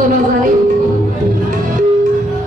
তো না জানি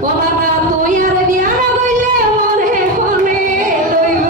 ও বাবা তুই আর বিয়া না কইলে মরে হনে লইব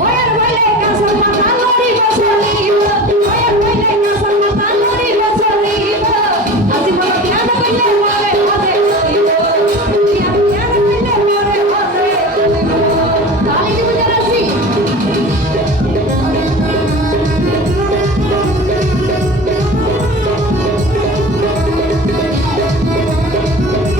বয়ার বইলে কাসর মাথা লড়ি বসলিব বয়ার বইলে কাসর মাথা লড়ি বসলিব আজি বড় বিয়া না কইলে মরে হনে লইব বিয়া না কইলে মরে হনে লইব তালি দিব জানাসি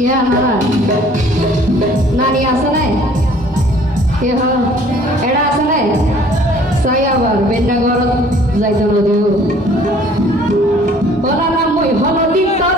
Ya, nani asal ya, era asal saya baru benda gorot zaitun itu. Bola namui holo dinta